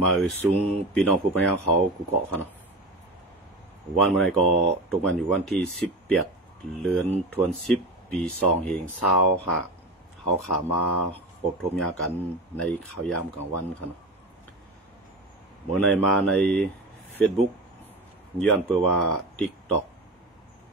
มาสูงพี่น้องผู้พยายามเขากูเกาะเขาเนาะวันเมื่อไรก็ตกมันอยู่วันที่18เดือนธันวาคมปี2020ค่ะเขาขามาอบรมยากันในข่าวยามกลางวันค่ะเนาะเมื่อในมาใน Facebook ย้อนเปิดว่า TikTok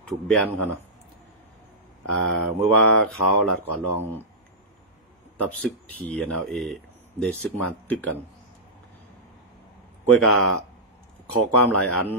ถูกแบนค่ะเนาะเมื่อว่าเขาลัดก่อนลองตับซึกทีNLAได้ซึกมันตึกกันก้อยกาขอความหลายอัน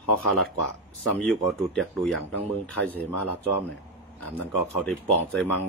เขาขาลัดกว่าซ้ำยุกเอาตูเตียกดูอย่างทั้งเมืองไทยเสมาลัดจอมเนี่ยอันนั้นก็เขาได้ป่องใจมัง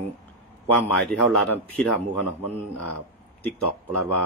ความหมายที่เขาลัดนั้นพี่ทำมูเขาเนาะมันTikTok ลัดว่า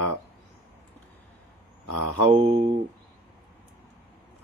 เข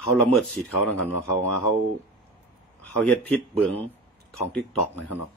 าละเมิดสิทธิ์เขานั่นค่ะเนาะเขาเฮ็ดพิษเบื้องของ TikTok นะครับเนาะ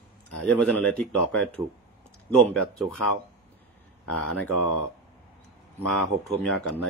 ยันว่าจะนั่นแหละ TikTok ก็ถูกร่วมแบบโจข้าวอันนั้นก็มาหกทมยากันใน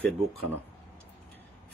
Facebook ค่ะเนาะ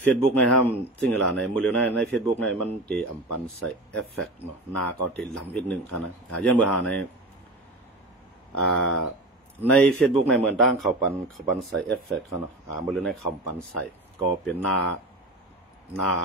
Facebook ในห้ามซึ่งเวลาในมือเร็วใน Facebook ในมันจะอัมปันใส่เอฟเฟกต์เนาะนาก็จะลำอีกหนึ่งค่ะนะยันเบอร์หาใน Facebook ในเหมือนตั้งเขาปันใส่เอฟเฟกต์ค่ะเนาะมือเร็วในคำปันใส่ก็เป็นนา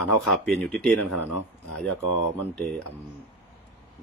เท่าขาเปลี่ยนอยู่ที่นั่นขนาดเนาะยาก็มันจะ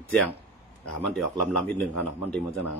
แจ้งมันจะออกลำอีกหนึ่งค่ะเนาะมันจะเหมือนจะหนัง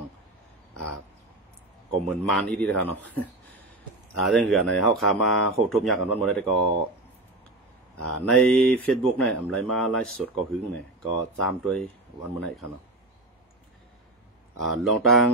ก็เหมือนมานอีกทีค่ะเนาะเรื่องเหือในเฮาขามาโคตรทุบยากกันวันเมื่อไรก็ใน Facebook เนี่ยอะไรมาไลฟ์สดก็หึงเนี่ยก็ตามด้วยวันเมื่อไรค่ะเนาะลองตั้ง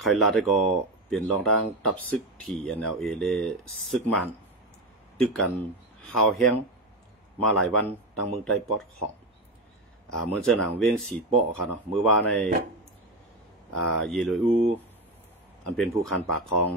ใครลาได้ก็เปลี่ยนลองตั้งตับซึกที่ NLA เลยซึกมันตึกกันหาวแห้งมาหลายวันตั้งเมืองใต้ปอดของเหมือนจะหนังเวียงสีเปาะค่ะเนาะเมื่อว่าในเยลอูอันเป็นผู้คันปากของ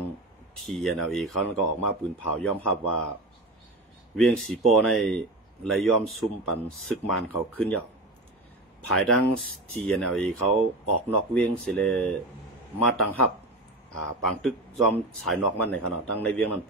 TNLA เขาก็ออกมาปืนเผาย่อมภาพว่าเวียงสีโปในไรย่อมซุ่มปันซึกมันเขาขึ้นเยอะภายดัง TNLA เขาออกนอกเวียงเสเลมาตังหับปังตึกจอมสายนอกมันในขณะตั้งในเวียงนั้น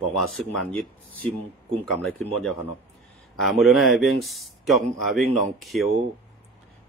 บอกว่าซึกมันยึดซิมกุมกำไรขึ้นหมดเยอะขนาดเมื่อเดือนนี้เวียงจอกเวียงหนองเขียว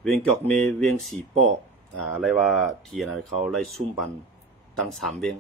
เวียงจอกเมเวียงสีโปอะไรว่าTNLA เขาไล่ซุ่มปันตั้ง3เวียง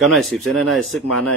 กำไร10 เซนในซึกมาใน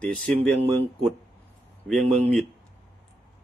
ตีซิมเวียงเมืองกุดเวียงเมืองมิด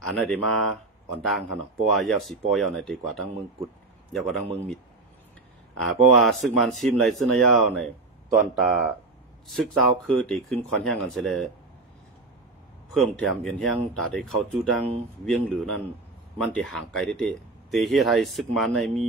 อันนั้นได้มาอ่อนดังค่ะเนาะเพราะว่ายาวสีปอยาวในตีกว่าทั้งเมืองกุดยาวกว่าทั้งเมืองมิดเพราะว่าซึกมันซิมไรซึ่งยาวในตอนตาซึกเจ้าคือตีขึ้นควันแห้งกันเสร็จเพิ่มแถมเห็นแห้งตาได้เข้าจูดังเวียงหรือนั่นมันตีห่างไกลได้ตีเฮียไทยซึกมันในมี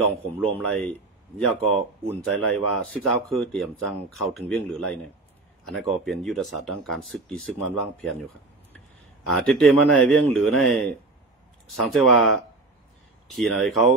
ลองผมลมไรย่าก็อุ่นใจไล่ว่าซึกเจ้าคือเตรียมจังเข้าถึงเวียงหรือไรเนี่ยอันนั้นก็เปลี่ยนยุทธศาสตร์ด้านการซึกดีซึกมันว่างเพียนอยู่ครับเตมาในเวียงหรือในสังเกตว่าทีไหนเขา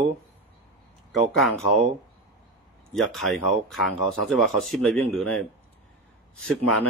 เกาก้างเขาอยากไข่เขาคางเขาสังเกตว่าเขาซิมในเวียงหรือในซึกมาใน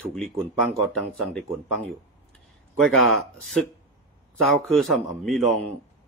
ถูกลีกุนปั้งก็ตั้งจังได้กุนปั้งอยู่ก้อยกาซึกเจ้าคือซ้ำมีลอง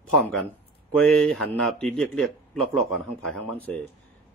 พร้อมกันก้อยหันหน้าตีเรียกลอกกันทั้งภายทั้งมันเส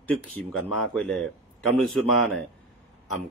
ตึกขีมกันมากก้อยเลยกำลังสุดมาเนี่ย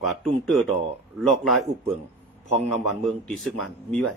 กว่าตุ้มเตื้อต่อลอกลายอุปเปิงพองงำวันเมืองตีซึกมันมีไว้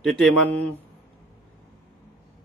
เตมัน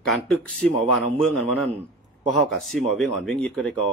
การตึกซิมเอาวานเอาเมืองกันวันนั้นพอเข้ากับซิมเอาเวียงอ่อนเวียงอิดก็ได้ก็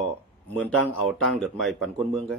เหมือนตั้งเอาตั้งเดือดใหม่ปันก้นเมืองก็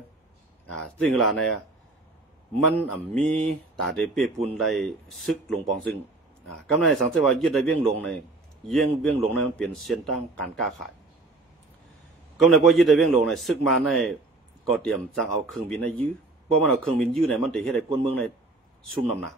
ซึ่งเวลาในมันมีตาเดเปียปุนได้ซึกลงปองซึ่งกำลังสังเกตว่ายึดได้เวียงลงในเวียงลงในมันเปลี่ยนเส้นตั้งการกล้าขายก็ในพอยึดได้เวียงลงในซึกมาในก็เตรียมจังเอาเครื่องบินในยื้อเพราะมันเอาเครื่องบินยื้อในมันติให้ได้ก้นเมืองในซุ่มนำหนัก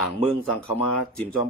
ต่างเมืองจังเข้ามาจิ้มจ้อม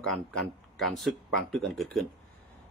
การซึกปังตึกกันเกิดขึ้น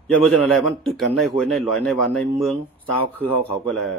ย้อนมาจากนั้นแหละมันตึกกันในห้วยในลอยในวันในเมืองเจ้าคือเขาก็เลย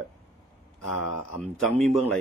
จังมีเมืองไหล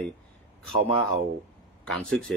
เข้ามาเอาการซึกเส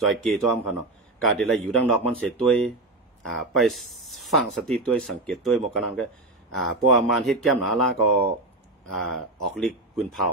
จอยเกจ้อมเขาเนาะการที่ไรอยู่ดังนอกมันเสตัวไปฟังสติตัวสังเกตตัวหมกกันนั่นก็เพราะว่ามันเฮ็ดแก้มหนาล่าก็ออกลิกปืนเผา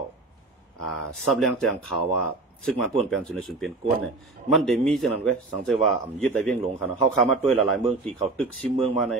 ซับเลี้ยงแจงข่าวว่าซึกมันป่วนเปลี่ยนสุนในสุนเปลี่ยนก้นเนี่ยมันได้มีจังนั้นก็สังเกตว่ายึดได้เวียงลงเขาเนาะเขาขามาด้วยหลายๆเมืองที่เขาตึกซิเมืองมาใน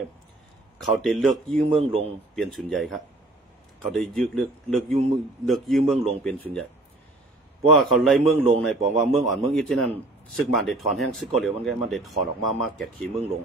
เขาได้เลือกยื้อเมืองลงเปลี่ยนสุนใหญ่ครับเขาได้เลือกยื้อเมืองลงเปลี่ยนสุนใหญ่เพราะว่าเขาไล่เมืองลงในบอกว่าเมืองอ่อนเมืองอิดที่นั่นซึกมันเด็ดถอนแห้งซึกก็เหลียวมันเด็ดถอนออกมาแกะขี่เมืองลง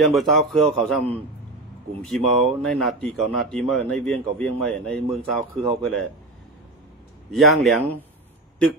ยันเบอร์เจ้าเครือเขาทำกลุ่มพีเมาในนาตีเก่านาตีเมื่อในเวียงเก่าเวียงไม่ในเมืองเจ้าคือเขาก็เลย ย่างเหลียงตึก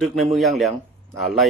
ตึกในเมืองย่างเหลียงไล่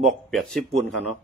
หมอก80 ปุ่นค่ะเนาะ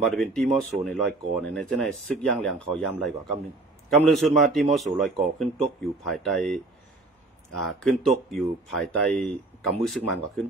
มาจะเป็นตีมอโซในลอยก่อในจะในซึกย่างเหลียงเขายำไรกว่ากำลึงสุดมาตีมอโซลอยก่อขึ้นตกอยู่ภายใต้ขึ้นตกอยู่ภายใต้กำมือซึกมันกว่าขึ้น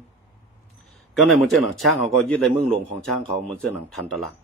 ก็ในเหมือนเจ้าหนังช่างเขาก็ยึดในเมืองหลวงของช่างเขาเหมือนเจ้าหนังทันตลาด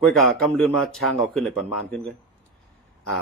ก้อยกากำเลือนมาช่างเขาขึ้นในปันมานขึ้นก็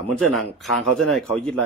เหมือนเจ้าหนังคางเขาจะในเขายึดไร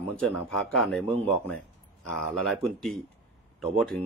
เหมือนเจ้าหนังพาก้านในเมืองบอกเนี่ยละลายพื้นตีต่อว่าถึง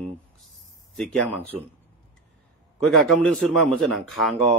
สีแก้งมังสุนก้อยกากำเลือนสุดมาเหมือนเจ้าหนังคางก็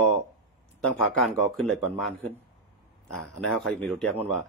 ตั้งพาก้านก็ขึ้นเลยปันมานขึ้นอันนี้เขาใครมีรถแยกมันว่า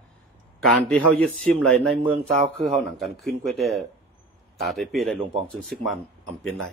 การที่เขายึดซิมไรในเมืองเจ้าคือเขาหนังกันขึ้นก้อยแต่ตาเตปี้ได้ลงปองซึ่งซึกมันเป็นไร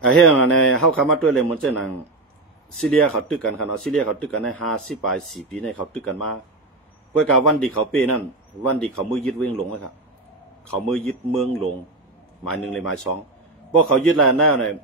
เฮ้ยในเขาคำว่าด้วยเลยเหมือนเจ้าหนังซีเรียเขาตึกกันขนาดซีเรียเขาตึกกันใน50 ปลาย4 ปีในเขาตึกกันมาก้อยกาวันดีเขาเป้นั่นวันดีเขามือยึดเวียงหลงเลยครับเขามือยึดเมืองหลงหมายหนึ่งเลยหมายสองเพราะเขายึดแลนด์แน่เนี่ย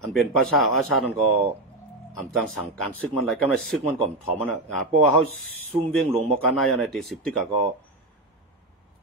อันเป็นประชาอาชาตินั่นก็จังสั่งการซึกมันอะไรก็ไม่ซึกมันก่อนถอมมันเพราะว่าเขาซุ่มเวียงหลงบอกกันนายในตี10 ตึกก็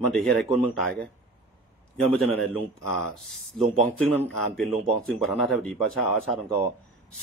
มันได้เฮ็ดให้คนเมืองตายแกย้อนมาจากไหนลงปองซึ่งนั้นเป็นลงปองซึ่งประธานาธิบดีประชาอาชาตินั่นก็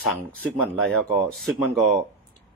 สั่งซึกมันอะไรแล้วก็ซึกมันก็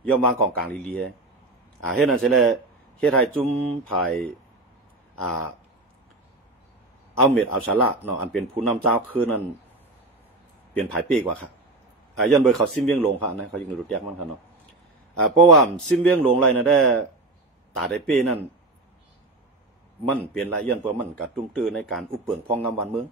ย่อมวางกองกลางลีเลียเฮ็ดนั่นเสร็จแล้วเฮ็ดให้จุ่มภายเอาเม็ดเอาชาละเนาะอันเป็นผู้นำเจ้าคือนั่นเปลี่ยนภายเป้กว่าค่ะย้อนเบอร์เขาซิมเวียงหลงค่ะนะเขาอยู่ในรถแยกมันค่ะเนาะเพราะว่าซิมเวียงหลงอะไรนะได้ตาได้เป้นั่นมันเปลี่ยนไรย้อนเพื่อมันกัดตุ้มตื้อในการอุปเปิงพองงำวันเมือง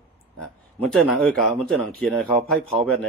เหมือนเจ้าหนังมันเจ้าหนังเทียนเขาไพ่เผาแบบใน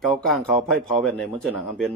เก้าก้างเขาไพ่เผาแบบในเหมือนเจ้าหนังอันเป็น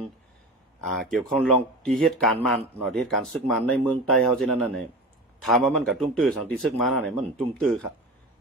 เกี่ยวข้องลองตีเหตุการณ์มันหน่อยเหตุการณ์ซึกมันในเมืองใต้เขาเช่นนั้นเนี่ยถามว่ามันกัดตุ้มตื้อสังตีซึกมันนั่นเนี่ยมันตุ้มตื้อครับ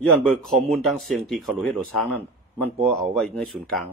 ย้อนเบอร์ข้อมูลตั้งเสียงที่เขาหลุดเหตุหลุดช้างนั่นมันพอเอาไว้ในศูนย์กลาง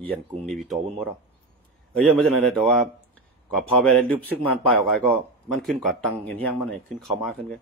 เยียนกรุงนิวิโตวุ่นหมดเราย้อนไม่ใช่อะไรแต่ว่ากว่าพอไปได้ลึกซึกมันไปออกไปก็มันขึ้นกว่าตังเห็นเฮี้ยงมันเนี่ยขึ้นเขามากขึ้นกัน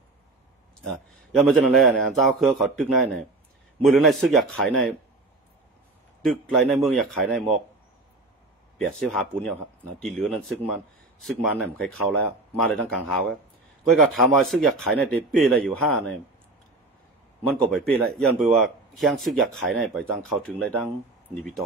ย้อนมาจากนั้นแล้วเนี่ยเจ้าเครือเขาตึกในเนี่ยมือหรือในซึกอยากขายในตึกไรในเมืองอยากขายในหมอก85 ปูนเนี่ยครับนะตีเหลือนั้นซึกมันเนี่ยมันใครเข้าแล้วมาเลยตั้งกลางหาวก็ถามว่าซึกอยากขายในเตเป้อะไรอยู่5เนี่ยมันก็ไปเป้ไรย้อนไปว่าแข้งซึกอยากขายในไปจังเข้าถึงไรดังนิบิโต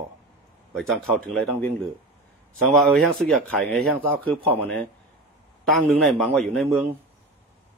ไปจังเข้าถึงไรดังเวียงเหลือสังว่าแข้งซึกอยากขายไงแข้งเจ้าคือพ่อมันเนี่ยตั้งหนึ่งในบังว่าอยู่ในเมือง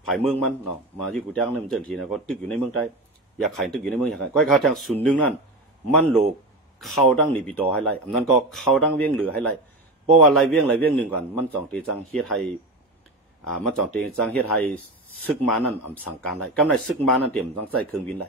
ภายเมืองมันเนาะมาอยู่กูจ้างในมันเจินทีนะก็ตึกอยู่ในเมืองใต้อยากขายตึกอยู่ในเมืองอยากขายก็เขาทางศูนย์หนึ่งนั่นมันโลกเข้าดังนิบิโตให้ไล่อันนั้นก็เข้าดังเวียงเหลือให้ไล่เพราะว่าไล่เวียงหนึ่งก่อนมันจ่องตีจังเฮ็ดให้มันจ่องตีจังเฮ็ดให้ซึกมานั่นสั่งการไล่กำไรซึกมานั่นเต็มต้องใส่เครื่องบินไล่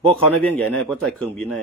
เพราะเขาในเวียงใหญ่ในเพราะใส่เครื่องบินใน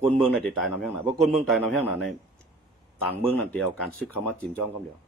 คนเมืองในตายน้ำแห้งหนาเพราะคนเมืองตายน้ำแห้งหนาในต่างเมืองนั่นเดียวการซึกเข้ามาจิ้มจ้องกันเดียว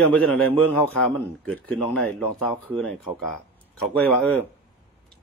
ยังไม่ใช่อะไรเมืองเฮาคามันเกิดขึ้นน้องในลองเจ้าคือในเขาก็ว่า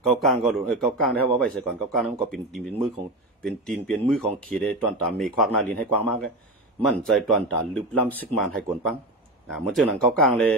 เก้าก้างก็โดนเก้าก้างได้ว่าไว้เสียก่อนเก้าก้างนั้นก็เป็นตีนเป็นมือของเป็นตีนเป็นมือของขี่ได้ตอนตามเมฆควักนาลินให้กว้างมากเลยมั่นใจตอนตาลึกล้ำซึกมันให้กวนปังเหมือนเจ้าหนังเก้าก้างเลย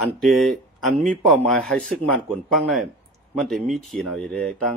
อันมีเป้าหมายให้ซึกมันกวนปังในมันจะมีทีหน่อยเลยตั้ง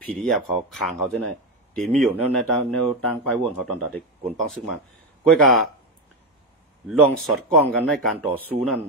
ผีที่แอบเขาคางเขาจะไหนตีมีอยู่ในตั้งไปวนเขาตอนตาได้กวนปังซึกมันก้อยกาลองสอดกล้องกันในการต่อสู้นั่น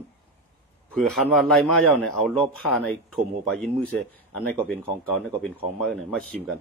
เผื่อคันว่าไล่มาเย้าเนี่ยเอาลอบผ้าในถมหัวไปยินมือเสอันนั้นก็เป็นของเก่านั่นก็เป็นของใหม่เนี่ยมาชิมกัน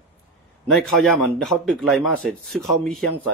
ในข้าวยามันเขาตึกไล่มาเสร็จซึ่งเขามีเฮียงใส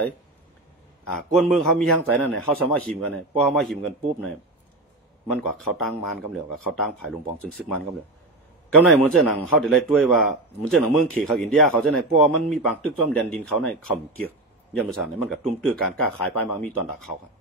กวนเมืองเขามีเฮียงใสนั่นเนี่ยเขาสามารถชิมกันเนี่ยพอเขามาชิมกันปุ๊บเนี่ยมันกว่าเขาตั้งมานกำเหลียวกับเขาตั้งผายลงปองซึ่งซึกมันกำเหลียวกำในเหมือนเจ้าหนังเขาได้ไล่ด้วยว่าเหมือนเจ้าหนังเมืองเขเขาอินเดียเขาจะในเพราะมันมีบางตึกต้อมแดนดินเขาในข่ำเกี่ยวย่ำภาษาเนี่ยมันกับตุ้มตื้อการกล้าขายไปมามีตอนดักเขาครับ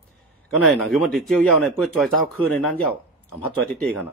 ก็ในหนังคือมันติดเจียวเย้าในเพื่อจอยเจ้าคือในนั้นเย้าพัดจอยเต้ๆกัน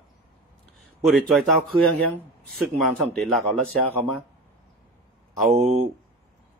เพื่อติดจอยเจ้าคือยังซึกมันซ้ำเตะลากเอารัสเซียเข้ามาเอา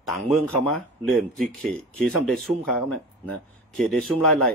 ต่างเมืองเข้ามาเริ่มจีเขซ้ำเตะซุ่มขาเขาเนี่ยนะเขเตะซุ่มไล่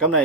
ก็ใน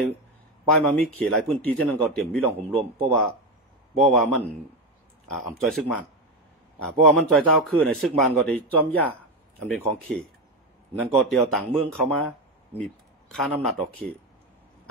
ป้ายมามีเขหลายพื้นที่เช่นนั้นก็เตรียมมีรองผมรวมเพราะว่ามันจอยซึกมันเพราะว่ามันจอยเจ้าคือในซึกมันก็ได้จอมย่าอันเป็นของเขนั่นก็เตียวต่างเมืองเข้ามามีค่าน้ำหนักดอกเข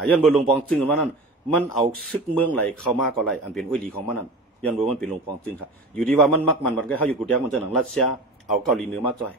ย้อนเบอร์ลงปองจึงกันว่านั่นมันเอาซึกเมืองไหลเข้ามาก็ไหลอันเป็นอ้อยดีของมันนั่นย้อนเบอร์มันเป็นลงปองจึงครับอยู่ดีว่ามันมันก็เข้าอยู่กุฏิมันจะหนังรัสเซียเอาเกาหลีเหนือมาจ่อย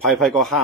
ภัยก็ห้า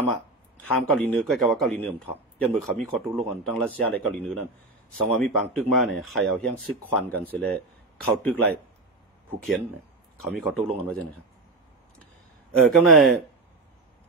มเกาหลีเหนือก็กล่าวว่าเกาหลีเหนือมันถอดย้อนเบอร์เขามีข้อตกลงกันตั้งรัสเซียและเกาหลีเหนือนั่น สังว่ามีปังตึกมาเนี่ยใครเอาเฮียงซึกควันกันเสียเลยเขาตึกไรผู้เขียนเขามีข้อตกลงกันไว้จังนะครับก็ใน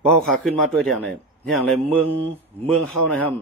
พอเขาขาขึ้นมาด้วยแทงเนี่ยอย่างไรเมืองเฮานะครับ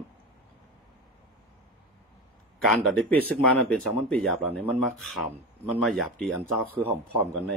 การตัดได้เป้ซึกมานั้นเป็นสังมันเป้หยาบแล้วเนี่ยมันมาขำมันมาหยาบดีอันเจ้าคือหอมพร้อมกันใน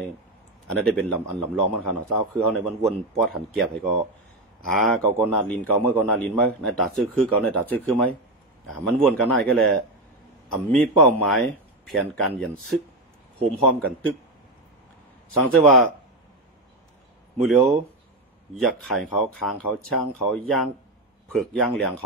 อันนั้นได้เป็นอันลำลองมันขนาดเจ้าคือเขาในวนปอดหันแก็บให้ก็เกาก็นาลินเกาเมื่อก็นาลินไหมในตัดซื้อคือเกาในตัดซื้อคือไหมมันวนกันได้ก็เลยมีเป้าหมายแผนการยันซึกโฮมพร้อมกันตึกสังเกตว่ามือเลี้ยวอยากไข่เขาค้างเขาช่างเขาย่างเผือกย่างเลียงเข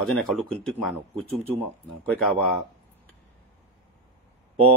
าจะไหนเขาลุกขึ้นตึกมาหนกูจุ้มอ่ะนะก้อยกาว่าพอ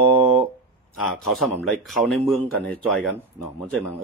เขาสมัมไรเขาในเมืองกันในจอยกันเนาะมันจะมัง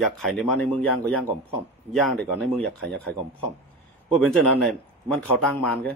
อยากไข่ในมาในเมืองย่างก็ย่างก่อมพร้อมย่างได้ก่อนในเมืองอยากไข่ก่อมพร้อมเพราะเป็นเช่นนั้นในมันเขาตั้งมานแก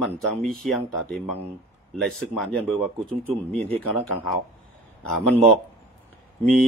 มันจังมีเชียงแต่เดมังไรซึกมันยันเบอร์ว่ากูจุ้มมีเหตุการณ์ร่างกลางเขามันหมอกมี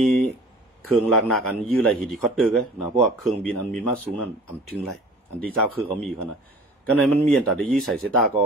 เครื่องลากหนักอันยื้อไรหิดีคอตเตอร์ก็นะเพราะว่าเครื่องบินอันมีมาสูงนั่นถึงไรอันที่เจ้าคือเขามีเขานะก็ในมันมีอันแต่ได้ยี่ใส่เสตาก็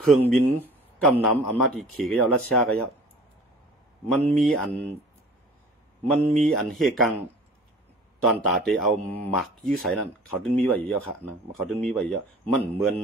เครื่องบินกำน้ำอันมาดีเขก็ยาวรัสเซียก็ยาวมันมีอันเฮกังตอนตาเตเอาหมักยื้อใส่นั่นเขาดึงมีไว้อยู่เยอะค่ะนะเขาดึงมีไว้เยอะมันเหมือน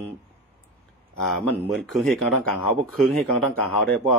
เครื่องเฮกังร่างกลางหาวเพราะเครื่องเฮกังร่างกลางหาวได้เพรา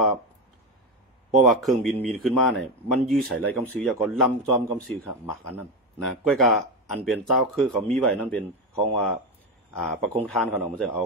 ะว่าเครื่องบินมีขึ้นมาเนี่ยมันยื้อใส่ไรกำซื้อยาก็ลำจอมกำซื้อค่ะหมักอันนั้นนะก้อยกาอันเป็นเจ้าคือเขามีไว้นั่นเป็นของว่าประคงทานเขาเนาะมันจะเอา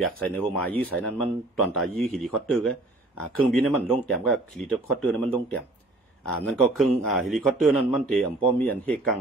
อยากใส่ในหัวหมายยื้อใส่นั้นมันตอนตายื้อเฮลิคอปเตอร์ก็เครื่องบินนี่มันลงแต้มก็เฮลิคอปเตอร์นี่มันลงแต้มนั่นก็เครื่องเฮลิคอปเตอร์นั้นมันเตะป้อมีอันเฮกัง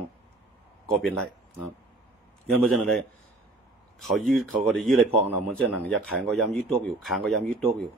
ก็เป็นไรนะย้อนมาจากนั้นเลยเขาก็ได้ยื้อไรพองเนาะมันจะหนังอยากขายก็ย้ำยื้อโต๊ะอยู่ค้างก็ย้ำยื้อโต๊ะอยู่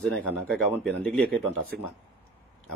ซึ่งในขณะใกล้ๆมันเป็นอันเรียกๆให้ตอนตัดซึกมัน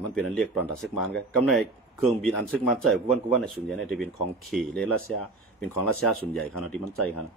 มันเป็นอันเรียกตอนตัดซึกมันก็กำในเครื่องบินอันซึกมันใจกูว่าในส่วนใหญ่ในจะเป็นของเขเลรัสเซียเป็นของรัสเซียส่วนใหญ่ขนาดที่มันใจขนาด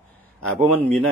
เพราะมันมีใน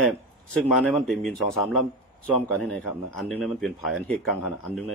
ซึกมันในมันเป็นมี2-3 ลำซ้อมกันให้ไหนครับอันนึงในมันเป็นผายอันเฮกังขนาดอันนึงใน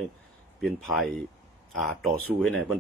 เป็นผายต่อสู้ให้ไหนมัน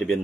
จะเป็น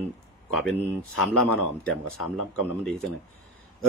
กว่าเป็น3 ลำมาหน่อแจ่มกับ3 ลำกำลังมันดีจังเลย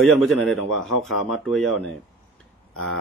ย้อนมาจากไหนได้ตรงว่าเข้าขามาตัวเย้าเนี่ย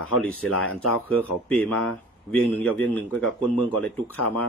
เข้าหลีเสลายอันเจ้าเครือเขาเปมาเวียงหนึ่งยาวเวียงหนึ่งก็กับคนเมืองก็เลยตุกข้ามา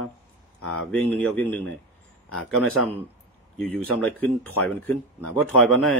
เวียงหนึ่งยาวเวียงหนึ่งเนี่ยกำในซ้ำอยู่ซ้ำอะไรขึ้นถอยมันขึ้นนะว่าถอยมันได้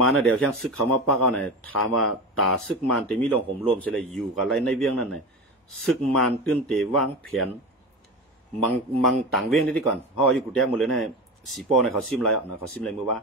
มาในเดี๋ยวเชียงซึกเขามาปักเอาเนี่ยถามว่าตาซึกมันแต่มีลงห่มรวมเสลยอยู่กับอะไรในเวียงนั่นเนี่ยซึกมันตื้นเตะวางแผนมังต่างเวียงนี่ก่อนเพราะว่าอยู่กุฎแดงหมดเลยเนี่ยสีโป้เนี่ยเขาซิมอะไรนะเขาซิมอะไรมือว่า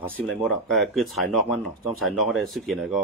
เขาซิมอะไรหมดอ่ะก็คือสายนอกมันเนาะต้องสายนอกก็ได้ซึกเขียนอะไรก็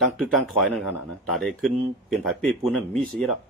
ตั้งตึกตั้งถอยนั่นขนาดนะแต่ได้ขึ้นเปลี่ยนผายเป้ปูนนั่นมีสีแล้ว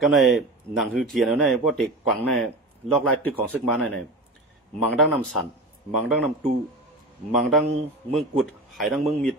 ก็ในหนังฮือเทียนแล้วเนี่ยพวกเด็กกวางเนี่ยลอกลายตึกของซึกมาเนี่ยมังดังนำสันมังดังนำตูมังดังเมืองกุดหายดังเมืองมิด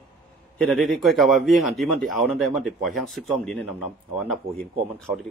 เห็นอะไรได้ก้อยกาวาเวียงอันที่มันได้เอานั่นได้มันได้ปล่อยแห้งซึกซ้อมดีในน้ำเอาว่านับโผเหียงก็มันเข้าได้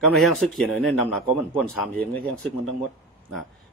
ก็ในแห้งซึกเขียนเลยในน้ำหนักก็มันพ่น3 เหียงแห้งซึกมันทั้งหมด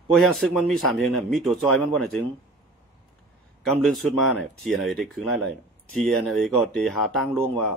พวกแห้งซึกมันมี3 เหียงเนี่ยมีตัวจอยมันว่าไหนจึงกำเรื่องสุดมาเนี่ยเทียนอะไรได้คืนไรเทียนอะไรก็เตหาตั้งลงว่า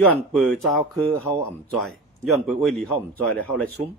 ย้อนเปิดเจ้าคือเขาอ่ำจอยย้อนเปิดอ้อยหลีเขาอ่ำจอยเลยเขาเลยซุ้ม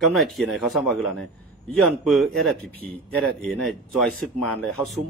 กำในเทียนไหนเขาซ้ำว่าคืออะไรเนี่ยย้อนเปิดSFPP SFA ในจอยซึกมันเลยเขาซุ้ม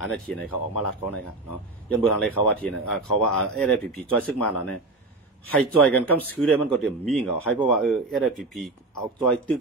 อันนั้นเทียนไหนเขาออกมาลัดเขาในครับเนาะย้อนเปิดอะไรเขาว่าเทียนเขาว่าSFPP จอยซึกมันแล้วเนี่ยให้จอยกันกำซื้อได้มันก็เดี๋ยวมีเหรอให้เพราะว่าSFPP เอาจอยตึก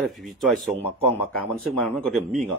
SFPP จอยส่งมากล้องมากลางมันซึกมันก็เดี๋ยวมีเหรอ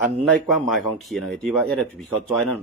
อันในความหมายของเทียนไหนที่ว่าSFPP เขาจอยนั่น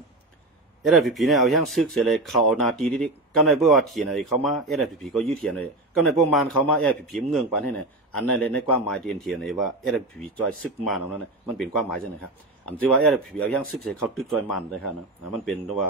SFPP เนี่ยเอาอย่างซึกเสียเลยเขาเอานาทีดิก็ในเพื่อว่าเทียนอะไรเขามาSFPP ก็ยืดเทียนเลยก็ในประมาณเขามาSFPP เงื่อนปันให้เนี่ยอันนั้นเลยในความหมายเทียนเลยว่าSFPP จอยซึกมันเอานั้นเนี่ยมันเป็นความหมายใช่ไหมครับอันที่ว่าSFPP เอาอย่างซึกเสียเขาตึกจอยมันได้ครับนะมันเป็นว่า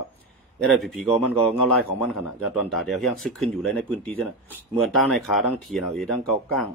SFPP ก็มันก็เงาลายของมันขนาดจะตอนตาเดียวอย่างซึกขึ้นอยู่เลยในพื้นที่ใช่ไหมเหมือนตั้งในขาตั้งเทียนเอาตั้งเกาก้าง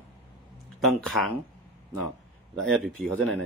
ตั้งขังเนาะแล้วSFPP เขาจะใน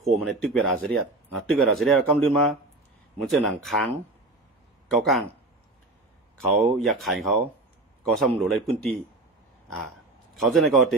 โฮมันในตึกเวลาเสียตึกเวลาเสียกำลืนมาเหมือนเจ้าหนังขังเกาก้างเขาอยากขายเขาก็ซ้ำหลุดเลยพื้นที่เขาจะในก็เต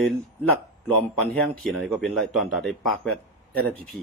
ลักลอมปันแห้งเถียนอะไรก็เป็นไรตอนตัดได้ปากแวดSFPP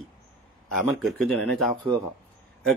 มันเกิดขึ้นจากไหนในเจ้าเครือเขา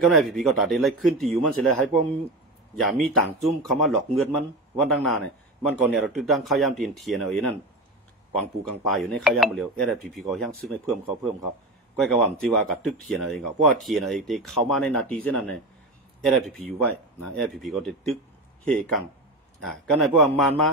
ก็ในSFPPก็ตัดได้ไรขึ้นที่อยู่มันเสร็จแล้วให้พวกอย่ามีต่างจุ้มเขามาหลอกเงินมันวันดังนาเนี่ยมันก่อนเนี่ยเราตึกดังข้าวยามเทียนเอาเองนั่นกวางปูกางปลาอยู่ในข้าวยามเร็วSFPPก็แห้งซึ่งไม่เพิ่มเขาก็กระว่าจีว่ากับตึกเทียนอะไรเขาเพราะว่าเทียนอะไรที่เขามาในนาทีเช่นนั้นเนี่ยSFPP อยู่ไว้นะSFPPก็ได้ตึก กังก็ในพวกมันมา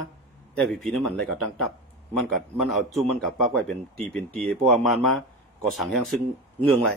FPP นี่มันอะไรก็ตั้งตับมันเอาจุ่มมันกับปักไว้เป็นตีเพราะว่ามันมาก็สั่งแห้งซึ่งเงื่องไร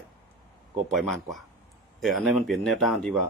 ก็ปล่อยมันกว่าอันนี้มันเป็นแนวตั้งที่ว่า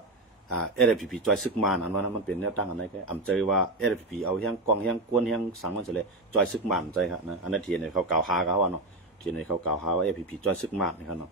FPP จอยซึกมันอันนั้นมันเป็นแนวตั้งอันไหนก็อำเจอว่าFPP เอาแห้งกองแห้งกวนแห้งสั่งมันเสร็จเลยจอยซึกมันใจครับนะอันนั้นเทียนเนี่ยเขากล่าวหาเขาว่าเนาะเทียนเนี่ยเขากล่าวหาว่าFPP จอยซึกมันนะครับเนาะ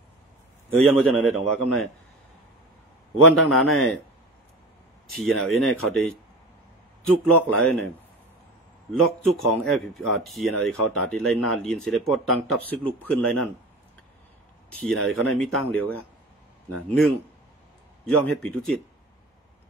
ยันว่าจะไหนได้ตรงว่าก็ในวันตั้งนานในทีเนี่ยเขาได้จุกล็อกหลายเนี่ยล็อกจุกของทีเขาตัดที่ไรหน้าลีนเสร็จแล้วพอตั้งตับซึกลูกเพื่อนไรนั่นทีเขาได้มีตั้งเร็วครับนะหนึ่งยอมให้ปิดทุจิต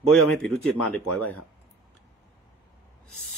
บ่ยอมให้ปิดทุจิตมาได้ปล่อยไว้ครับ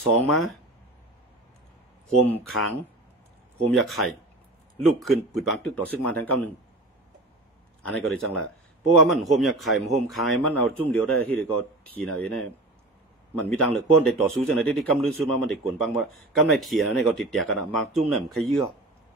สองมาโฮมขังโฮมยาไข่ลูกขึ้นปืดบางตึกต่อซึกมาทั้ง91อันนี้ก็ได้จังแหละเพราะว่ามันโฮมยาไข่โฮมคายมันเอาจุ้งเดียวได้ที่เดียวก็ทีเนี่ยมันมีตังเหลือป้นเด็กต่อสู้จังไหนที่กำลือซื้อมามันเด็กกวนปังว่ากำในเถียนเนี่ยก็ติดแตกกันมาจุ้มเนี่ยมันใครเยื่อ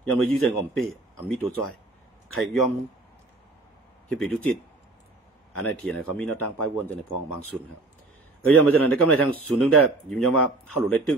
ยอมไปยื้อใจงอมเป้มีตัวจอยใครยอมที่ปิดทุจิตอันในเถียนเขามีแนวตั้งป้ายวนจะในพองบางส่วนครับยังไม่จะในกำในทางส่วนหนึ่งได้ยิ้มยังว่าเข้าหลุดเล็กตึก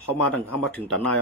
เข้ามาถึงตันนาย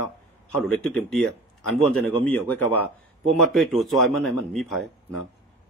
เข้าหลุดเล็กตึกเต็มเตี้ยอันวนจะในก็มีอยู่ก็กะว่าพวกมาด้วยตัวจอยมันในมันมีไผ่นะ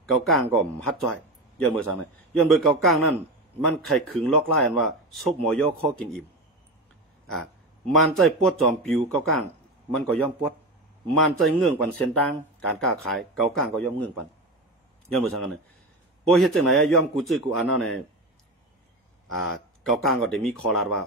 เกาก้างก็ฮัดจอยย้อนเบอร์สั่งเลยย้อนเบอร์เกาก้างนั่นมันใครขึงล็อกไล่อันว่าซบหมอยอข้อกินอิ่มมันใจปวดจอมปิวเกาก้างมันก็ย่อมปวดมันใจเงื่องปันเส้นตังการกล้าขายเกาก้างก็ย่อมเงื่องปันย้อนเบอร์สั่งกันเลยพอเฮ็ดจังไหนย่อมกูจื้อกูอันนั่นเนี่ยเกาก้างก็จะมีคอลาดว่า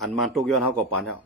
อันมันตกย้อนเขาก็ปานแล้ว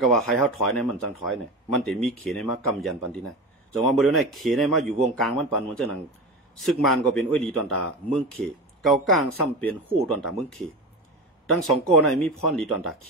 ก็ว่าให้เขาถอยเนี่ยมันจังถอยเนี่ยมันจะมีเขนในมากำยันปันที่ไหนจังว่าบริเวณไหนเขนในมาอยู่วงกลางมันปันเหมือนจังนั้นซึกมันก็เป็นอ้อยดีตอนตาเมืองเขเกาก้างซ้ำเป็นหู้ตอนตาเมืองเขทั้งสองโก้ในมีพรดีตอนตาเข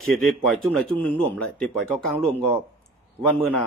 เขเดปล่อยจุ่มไหลจุ่มหนึ่งร่วมเลยเดปล่อยเกาก้างร่วมก็วันเมื่อน่ะ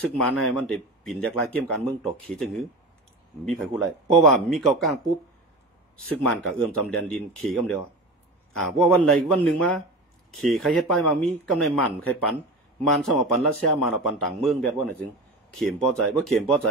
ซึกมันในมันเดปิ่นจากลายเกี่ยมการเมืองต่อเขจังหือมีไผคู่ไรเพราะว่ามีเกาก้างปุ๊บซึกมันกับเอื้อมจำแดนดินเขกำเดียวว่าวันไหนวันหนึ่งมาเขใครเฮ็ดป้ายมามีกำในมันใครปันมันสมปันรัสเซียมันปันต่างเมืองแบบว่าไหนจึงเข็มพอใจว่าเข็มพอใจ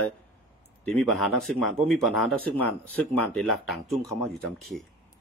ที่มีปัญหาทั้งซึกมันเพราะมีปัญหาทั้งซึกมันแต่หลักต่างจุ่มเขามาอยู่จำเข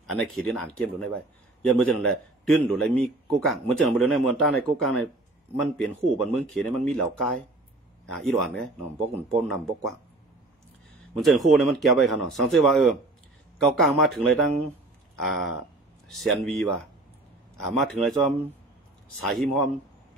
อันในเขเรียนอ่านเกี่ยมดูได้ไว้ยันเมื่อจังไรตื้นดูไรมีโกกังเมื่อจังเมื่อในเมืองต้าในโกกังในมันเปลี่ยนคู่บันเมืองเขเนี่ยมันมีเหล่ากายอีหลอนไงน้องบอกมันป้นนำบอกว่าเหมือนเจอคู่เนี่ยมันแก้ไปขนาดสังเกตว่าเกากลางมาถึงเลยตั้งเซียนวีว่ามาถึงเลยจอมสายหิมหอม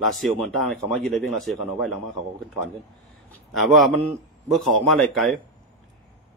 ลาเซียวเหมือนตั้งเขามายืนเลยเบี้ยงลาเซียวเขาเอาไว้หลังมาเขาก็ขึ้นถอนขึ้นว่ามันเมื่อเขาออกมาเลยไกล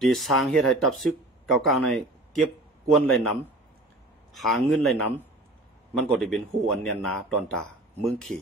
ดีสร้างเฮ็ดให้ตับซึกเกากลางในเก็บกวนเลยน้ำหาเงินเลยน้ำมันก็ได้เป็นหูอันเนียนนาตอนตาเมืองขี่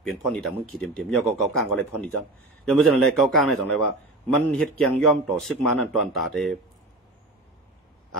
เปลี่ยนพ่อนี่แต่เมืองขี่เต็มๆย่อเกากลางก็เลยพ่อนี่จังยังไม่ใช่อะไรเกากลางในตรงไหนว่ามันเฮ็ดเกียงย่อมต่อซึกมานั่นตอนตาเด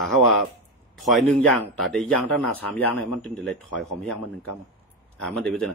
เขาว่าถอยหนึ่งย่างแต่ได้ย่างทั้งนา3 ย่างเนี่ยมันถึงจะเลยถอยของย่างมัน1 กรัมมันเดี๋ยวไปเจอ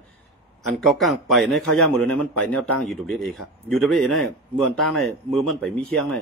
อันเกาก้างไปในข้าย่างหมดเลยในมันไปแนวตั้งอยู่WAครับอยู่WAในเมืองตั้งในมือมันไปมีเชียงใน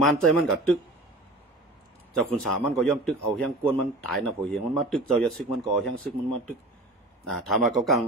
มันใจมันกับตึกเจ้าคุณสามันก็ย่อมตึกเอาเฮียงกวนมันตายนะพอเฮียงมันมาตึกเจ้าอย่าซึกมันก็เฮียงซึกมันมาตึกถามมาเกาก้าง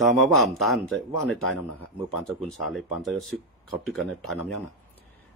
ถามมาว่าตายใจว่าในตายน้ำหนักครับเมื่อปานเจ้าคุณสาเลยปานเจ้าซึกเขาตึกกันในตายน้ำย่างน่ะ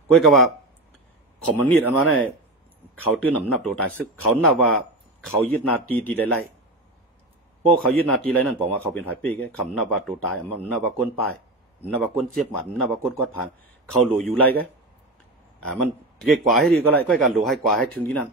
ก้อยกับว่าของมันนิดอันว่าในเขาตื้นหนำนับตัวตายซึกเขานับว่าเขายึดนาทีดีไล่พวกเขายึดนาทีไรนั่นบอกว่าเขาเป็นฝ่ายปีกคำนับว่าตัวตายมันนับว่าก้นป้ายนับว่าก้นเจี๊ยบหมัดนับว่าก้นกอดผ่านเขาหลูอยู่ไรแกมันเก่งกว่าให้ดีก็ไรก็การหลูให้กว่าให้ถึงที่นั่น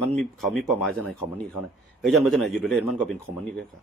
มันมีเขามีเป้าหมายจะไหนคอมมันนี่เขาเนี่ยยันมาจะไหนอยู่ด้วยเล่นมันก็เป็นคอมมันนี่ด้วยกัน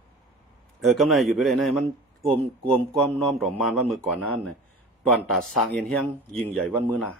กำไรอยู่ด้วยเล่นเนี่ยมันกลมก้อมน้อมต่อมานวันมือก่อนนั้นเนี่ยตอนตัดสร้างเอียนเฮียงยิงใหญ่วันมือหน้า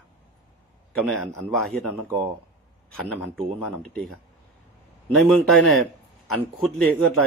กำในอันว่าเฮ็ดนั้นมันก็หันนำหันตูมันมานำตีครับในเมืองใต้เนี่ยอันคุดเล่เอื้อไร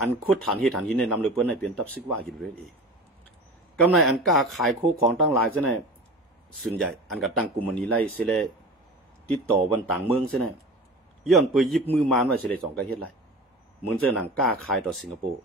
อันคุดฐานเฮ็ดฐานหินในนำเลยเปิ้นในเปลี่ยนตับซึกว่าอยู่เรื่อยกำในอันกล้าขายคู่ของตั้งหลายซะเนี่ยส่วนใหญ่อันกับตั้งกลุ่มนี้ไล่เสเลติดต่อวันต่างเมืองซะเนี่ยย้อนไปยิบมือมานไว้เสเล2 กระเฮ็ดไรเหมือนเจอหนังกล้าขายต่อสิงคโปร์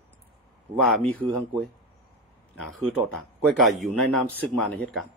ว่ามีคือข้างกล้วยคือต่อต่างกล้วยกาอยู่ในน้ำซึกมาในเหตุการณ์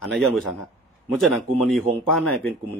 อันนั้นย้อนไปสั่งฮะมันจะหนังกลุ่มนีหงป้านในเป็นกลุ่ม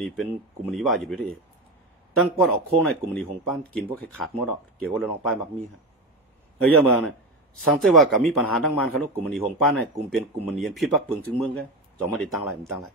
นีว่าอยู่ด้วยเองตั้งปอดออกโค้งในกลุ่มนีหงป้านกินพวกขาดหมดอ่ะเกี่ยวกับเรื่องป้ายมักมีฮะย้อนมาเนี่ยสังเกตว่ากับมีปัญหาทั้งมันเขากลุ่มนีหงป้านในกลุ่มเป็นกลุ่มนีพิษปักเปิงจึงเมืองแกจะไม่ได้ตั้งไรมันตั้งไร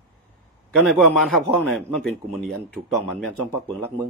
ก็ในประมาณทับห้องเนี่ยมันเป็นกลุ่มนี้อันถูกต้องมันแม่นจ้องปักเปิงรักเมือง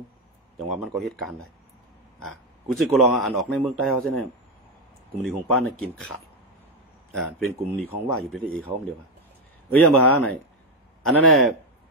แต่ว่ามันก็เหตุการณ์ได้กูจะกูลองอ่านออกในเมืองใต้เขาใช่ไหมกลุ่มนี้ของป้าเนี่ยกินขาดเป็นกลุ่มนี้ของว่าอยู่ในเอเขาเดียวกันยังมาหาไหนอันนั้นเนี่ย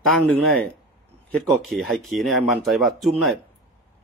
ตั้งหนึ่งเนี่ยเฮ็ดก็ขี่ให้ขี่เนี่ยมันใจว่าจุ่มเนี่ย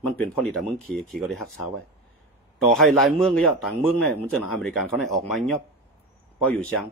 มันเป็นพ่อหลีแต่เมืองขี่ก็ได้หักษาไว้ต่อให้ลายเมืองก็เยอะต่างเมืองเนี่ยมันจะหนังอเมริกันเขาเนี่ยออกมาเงียบเพราะอยู่เชียง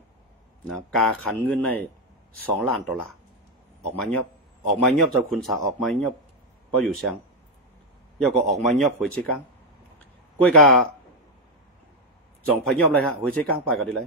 นะกาขันเงินใน$2,000,000ออกมาเงียบเจ้าคุณสาออกมาเงียบเพราะอยู่เชียงยาก็ออกมาเงียบหัวเชกังกล้วยกาจ่องพยอบเลยฮะหัวเชกังไปกันดีเลย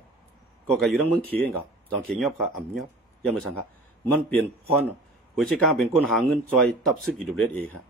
ก็อยู่ทั้งเมืองขี่เองก็จ่องขี่เงียบค่ะเงียบยังไม่สังค่ะมันเปลี่ยนพรหัวเชกังเป็นคนหาเงินจอยตับซึกอยู่ดุเรศเองค่ะ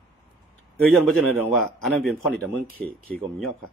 ยันไม่ใช่เลยว่าอันนั้นเป็นพ่อนี่แต่เมืองขี่ก็เงียบค่ะ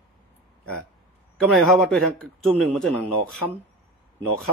กำไรเขาว่าด้วยทางจุ่มหนึ่งมันจะหนังหนอค้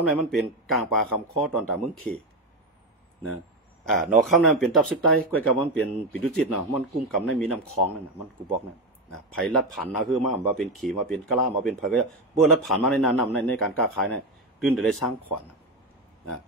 ำในมันเป็นกลางปลาคำข้อตอนแต่เมืองขี่นะหนอค้ำนั้นเป็นตับซึกใต้กล้วยกับมันเป็นปิดุจิตเนาะมันกุ้มกำในมีน้ำคลองนั่นนะมันกูบอกนะไผ่ลัดผ่านนะคือมาเป็นขี่มาเป็นกล้ามาเป็นไผ่ก็เบื่อลัดผ่านมาในนานนำในการกล้าขายเนี่ยตื่นแต่ได้สร้างขวัญนะ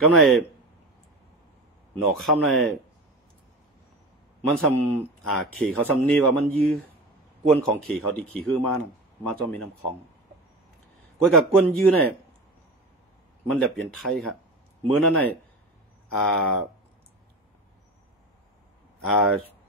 กำไรหนอค้ำในมันซ้ำขี่เขาซ้ำนี่ว่ามันยื้อกวนของขี่เขาดีขี่คือมาจอมมีน้ำคลองกล้วยกับกวนยื้อเนี่ยมันแหลบเปลี่ยนไทยครับเมื่อนั้นใน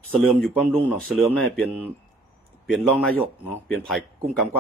เสลือมอยู่ปั้มลุงเนาะเสลือมเนี่ยเปลี่ยนรองนายกเนาะเปลี่ยนไผ่กุ้มกำก็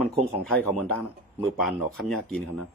มันคงของไทยเขาเหมือนด้านนะมือปานหนอกข้ามยากินครับนะ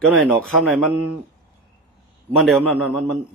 ก็ในหนอกข้ามในมันเดียวมั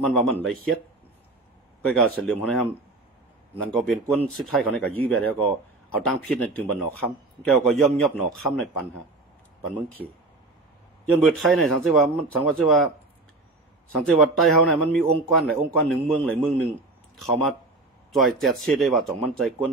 นว่ามันไรเคียดก็เสลือมเขาเนี่ยนั่นก็เป็นก้นซึกไทยเขาในกับยื้อไปแล้วก็เอาตั้งพิษในถึงบันหนอกข้ามแก้วก็ย่อมหนอกข้ามในปันฮะปันเมืองขี่ย้อนเบิดไทยในสังเกตว่าใต้เขาเนี่ยมันมีองค์กรหลายองค์กรหนึ่งเมืองหลายเมืองหนึ่งเขามาจอยแจดเชื่อได้ว่าจ่องมันใจก้น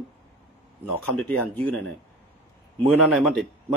หนอคำที่หันยื้อในมือนั้นในมัน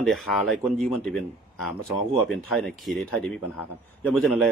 ติหาอะไรก้นยื้อมันติเป็นมันสมมติว่าเป็นไทยในขี่ในไทยเดี๋ยวมีปัญหากันย้อนเมื่อเช่นอะไร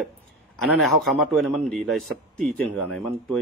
อันนั้นในเขาคำมาตัวเนี่ยมันดีเลยสติเจียงเหือในมันตัว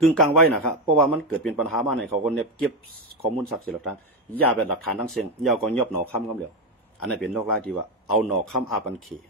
กึ่งกลางไว้นะครับเพราะว่ามันเกิดเป็นปัญหามาในเขาก็เก็บข้อมูลศักดิ์สิทธิ์หลักฐานย่าเป็นหลักฐานทั้งเสียงยาวก็ยอบหนอคำก็เดียวอันนี้เป็นโรคร้ายที่ว่าเอาหนอคำอาปันขี่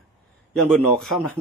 ย้อนเบิดหนอคำนั้น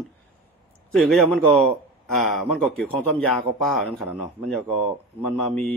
ซึ่งก็ยังมันก็เกี่ยวข้องต้มยาก็ป้านั่นขนาดเนาะมันมามี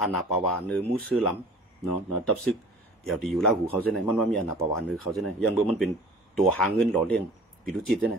อนาปาวาเนื้อมูซื้อล้ำเนาะตับซึกเดี๋ยวดีอยู่ล่าหูเขาใช่ไหมมันว่ามีอนาปาวาเนื้อเขาใช่ไหมยังเบอร์มันเป็นตัวหาเงินหล่อเลี้ยงปิดุจิตใช่ไหม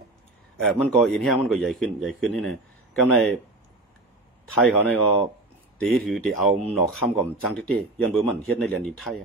มันก็อินเฮียมันก็ใหญ่ขึ้นนี่เนี่ยกำในไทยเขาเนี่ยก็ตีเอาหนอกข้ามก่อมจังที่ยันเบอร์มันเฮ็ดในเรียนดินไทย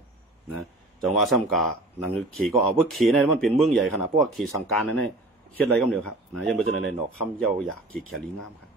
นะจังว่าซ้ำกาหนังขี่ก็เอาเพื่อขี่เนี่ยมันเป็นเมืองใหญ่ขนาดเพราะว่าขี่สังการนั่นเนี่ยเฮ็ดอะไรก็เดียวครับนะยังไม่จะในหนอกคำเย้าอยากขี่เขียลิงามครับ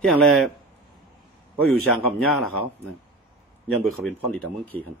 ที่อย่างไรก็อยู่ช่างคำยากนะเขานะยันเบอร์เขาเป็นพ่อดีแต่เมืองขี่ขนาด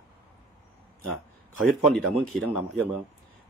เขาเฮ็ดพ่อดีแต่เมืองขี่ตั้งนำยันเมือง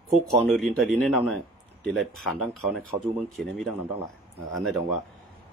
คุกของเนรินแต่ลินแนะนำเนี่ยตีไรผ่านดั้งเขาในเขาจูเมืองขี่ในมีดั้งนำตั้งหลายอันนี้ต้องว่า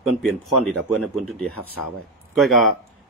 เปิ้นเปลี่ยนพ่อดีแต่เปิ้นในเปิ้นถึงได้รักษาไว้ก็ก็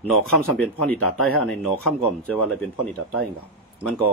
หนอกคำสำเป็นพ่อดีแต่ใต้ฮะในหนอกคำก่อนจะว่าอะไรเป็นพ่อดีแต่ใต้เองก็มันก็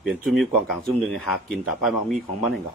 เปลี่ยนจุ่มยุบกองกลางจุ่มหนึ่งหากินแต่ป้ายมังมีของมันเองก็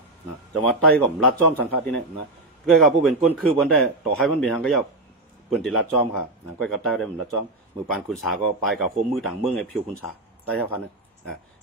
จังหวัดใต้ก็ลัดจ้อมสังฆาที่นี่นะก้อยกับผู้เป็นก้นคือวันได้ต่อให้มันเป็นทางก็ย่อเปิ่นติลัดจ้อมค่ะก้อยกับใต้ได้มันลัดจ้อมมือปานคุณสาก็ไปกับโฟมมือต่างเมืองไอ้ผิวคุณสาใต้เท่ากันนะ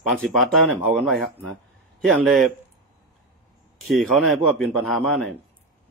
ปาน10 บาทใต้เนี่ยเอากันไว้ครับนะที่อันเลขี่เขาเนี่ยพวกเป็นปัญหามากเนี่ย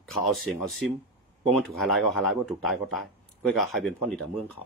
เขาเอาเสียงเอาซิมพวกมันถูกไฮไลท์ก็ไฮไลท์พวกถูกตายก็ตายก้อยกับใครเป็นพ่อดีแต่เมืองเขา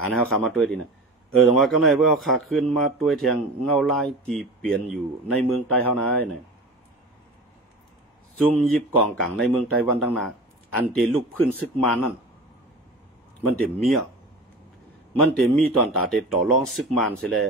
อันนี้เขาขามาด้วยดีนะแต่ว่าก็ในเมื่อเขาขาขึ้นมาด้วยเทียงเงาลายตีเปลี่ยนอยู่ในเมืองใต้เท่านั้นเนี่ยซุ่มยิบกองกลางในเมืองไต้หวันตั้งนาอันเตลุกขึ้นซึกมานั่นมันเต็มมีตอนตาเตต่อรองซึกมานเสียแล้ว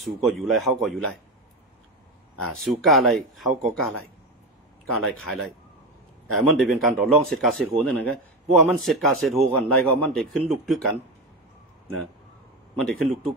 สู้ก็อยู่ไรเขาก็อยู่ไรสู้กล้าไรเขาก็กล้าไรขายไรมันจะเป็นการต่อรองเสร็จการเสร็จโหนั่นไงเพราะว่ามันเสร็จการเสร็จโหกันไรก็มันจะขึ้นลุกตึกกันนะมันจะขึ้นลุกตึ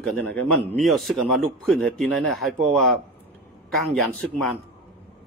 กกันยังไงมันมีเอาซึกกันมาลุกพื้นแต่ตีไหนเนี่ยให้เพราะว่าก้างยานซึกมัน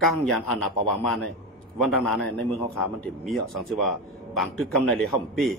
ก้างยานอาณาปวางมาในวันดังนั้นในเมืองเขาขามันถึงมีอ่ะสังเกตว่าบางตึกกำในเลยเขาเป้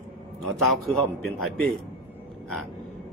เจ้าคือเขาเป็นไผ่เป้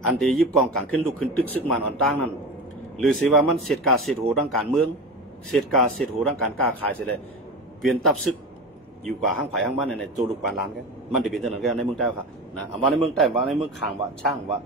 อันที่ยิบกองกลางขึ้นลุกขึ้นตึกซึกมันอ่อนตั้งนั้นหรือสิว่ามันเสียการเสียโหดังการเมืองเสียการเสียโหดังการกล้าขายเสียเลยเปลี่ยนตับซึกอยู่กว่าห้างไผ่ห้างบ้านในโจลุกปานล้านกันมันจะเป็นเท่านั้นกันในเมืองใต้ค่ะนะว่าในเมืองใต้ว่าในเมืองข่างว่าช่างว่า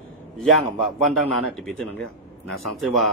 ย่างว่าวันดังนั้นจะเป็นเท่านั้นกันนะสังเกตว่า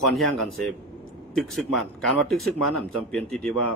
คอนแห้งกันเสพตึกซึกมันการว่าตึกซึกมันนั่นจำเป็นที่ว่า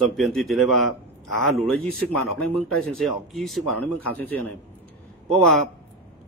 จำเป็นที่จะเลยว่าหลุดเลย20 มันออกในเมืองใต้เสียงออก20 มันออกในเมืองขามเสียงเนี่ยเพราะว่า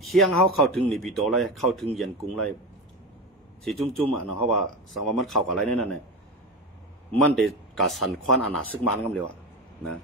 เชียงเขาเข้าถึงนิปิโตเลยเข้าถึงเย็นกรุงเลยสีจุ่มเนาะเขาว่าสังว่ามันเข้ากับอะไรนั่นเนี่ยมันเดกาสันควันอาณาซึกมันกันเดียวนะ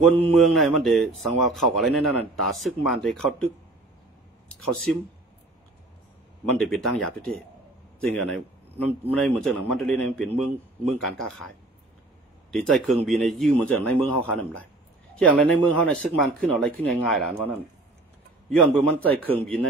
กวนเมืองในมันเดสังว่าเข้ากับอะไรนั่นน่ะตาซึกมันเดเข้าตึกเข้าซิมมันเดเป็นตั้งหยาบที่จริงๆในเหมือนเจ้าหนังมันเดเลยในมันเป็นเมืองการค้าขายตีใจเครื่องบินในยืมเหมือนเจ้าในเมืองเขาขายนั่นไรที่อย่างไรในเมืองเขาในซึกมันขึ้นอะไรขึ้นง่ายๆหลานว่านั่นย้อนเบอร์มันใจเครื่องบินใน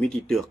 มีที่เตือก